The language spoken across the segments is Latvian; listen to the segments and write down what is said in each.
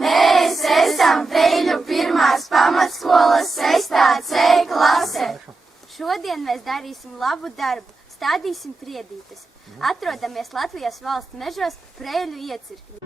Mēs esam Preļu pirmās pamatskolas 6. C klase. Šodien mēs darīsim labu darbu, stādīsim priedītes. Atrodamies Latvijas valsts mežos Preļu iecirkņi.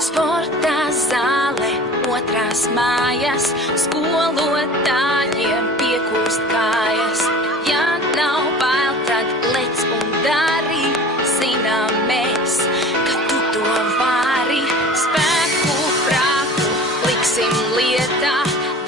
Sporta zāle, otrās mājas, skolotājiem piekūst kājas. Ja nav bail, tad lec un dari, zinām mēs, ka tu to vari. Spēku, prātu, liksim lietā,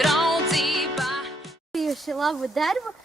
draudzībā. Darījuši labu darbu,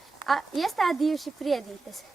iestādījuši priedītes.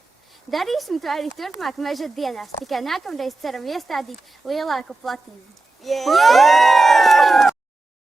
Darīsim to arī turpmāk meža dienās, tikai nākamreiz ceram iestādīt lielāku platību. Yeah!